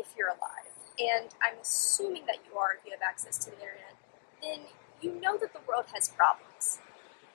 if you're alive, and I'm assuming that you are if you have access to the internet, then you know that the world has problems.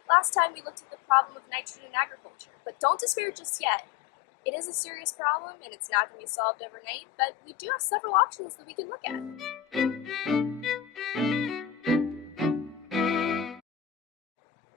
Last time we looked at the problem of nitrogen in agriculture, but don't despair just yet. It is a serious problem and it's not going to be solved overnight, but we do have several options that we can look at.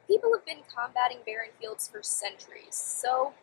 People have been combating barren fields for centuries, so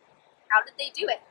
how did they do it?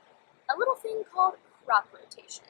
A little thing called crop rotation.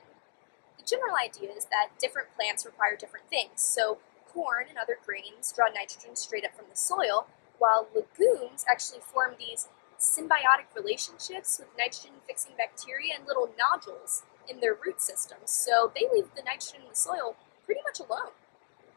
The general idea is that different plants require different things, so corn and other grains draw nitrogen straight up from the soil, while legumes actually form these symbiotic relationships with nitrogen-fixing bacteria and little nodules in their root systems, so they leave the nitrogen in the soil pretty much alone.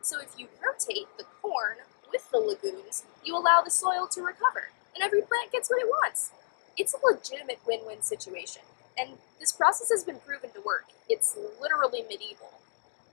So if you rotate the corn with the legumes, you allow the soil to recover, and every plant gets what it wants. It's a legitimate win-win situation, and this process has been proven to work. It's literally medieval.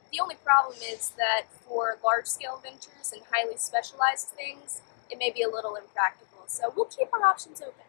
The only problem is that for large-scale ventures and highly specialized things, it may be a little impractical, so we'll keep our options open.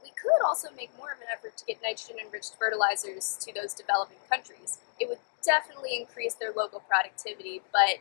We could also make more of an effort to get nitrogen-enriched fertilizers to those developing countries. It would definitely increase their local productivity, but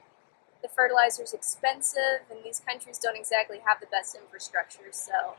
the fertilizer is expensive, and these countries don't exactly have the best infrastructure, so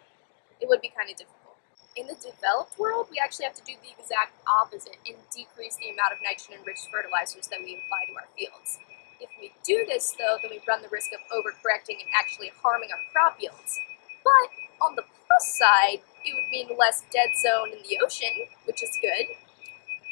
it would be kind of difficult. In the developed world, we actually have to do the exact opposite and decrease the amount of nitrogen-enriched fertilizers that we apply to our fields. If we do this, though, then we run the risk of overcorrecting and actually harming our crop yields. But on the plus side, it would mean less dead zone in the ocean, which is good.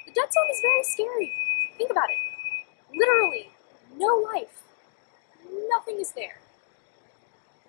The dead zone is very scary. Think about it. Literally, no life. Nothing is there.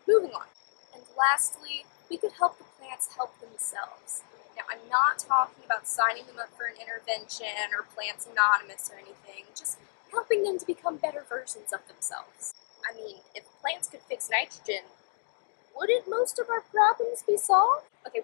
Moving on. And lastly, we could help the plants help themselves. Now, I'm not talking about signing them up for an intervention or Plants Anonymous or anything, just helping them to become better versions of themselves. I mean, if plants could fix nitrogen, wouldn't most of our problems be solved? Okay,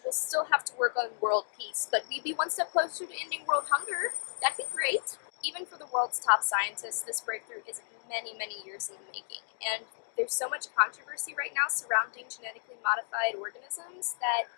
we'll still have to work on world peace, but we'd be one step closer to ending world hunger. That'd be great. Even for the world's top scientists, this breakthrough is many, many years in the making, and there's so much controversy right now surrounding genetically modified organisms that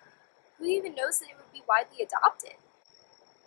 who even knows that it would be widely adopted?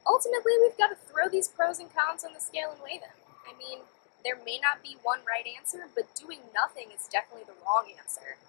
Ultimately, we've got to throw these pros and cons on the scale and weigh them. I mean, there may not be one right answer, but doing nothing is definitely the wrong answer.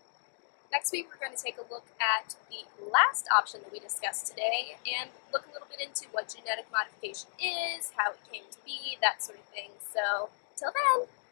Next week, we're going to take a look at the last option that we discussed today and look a little bit into what genetic modification is, how it came to be, that sort of thing. So, till then!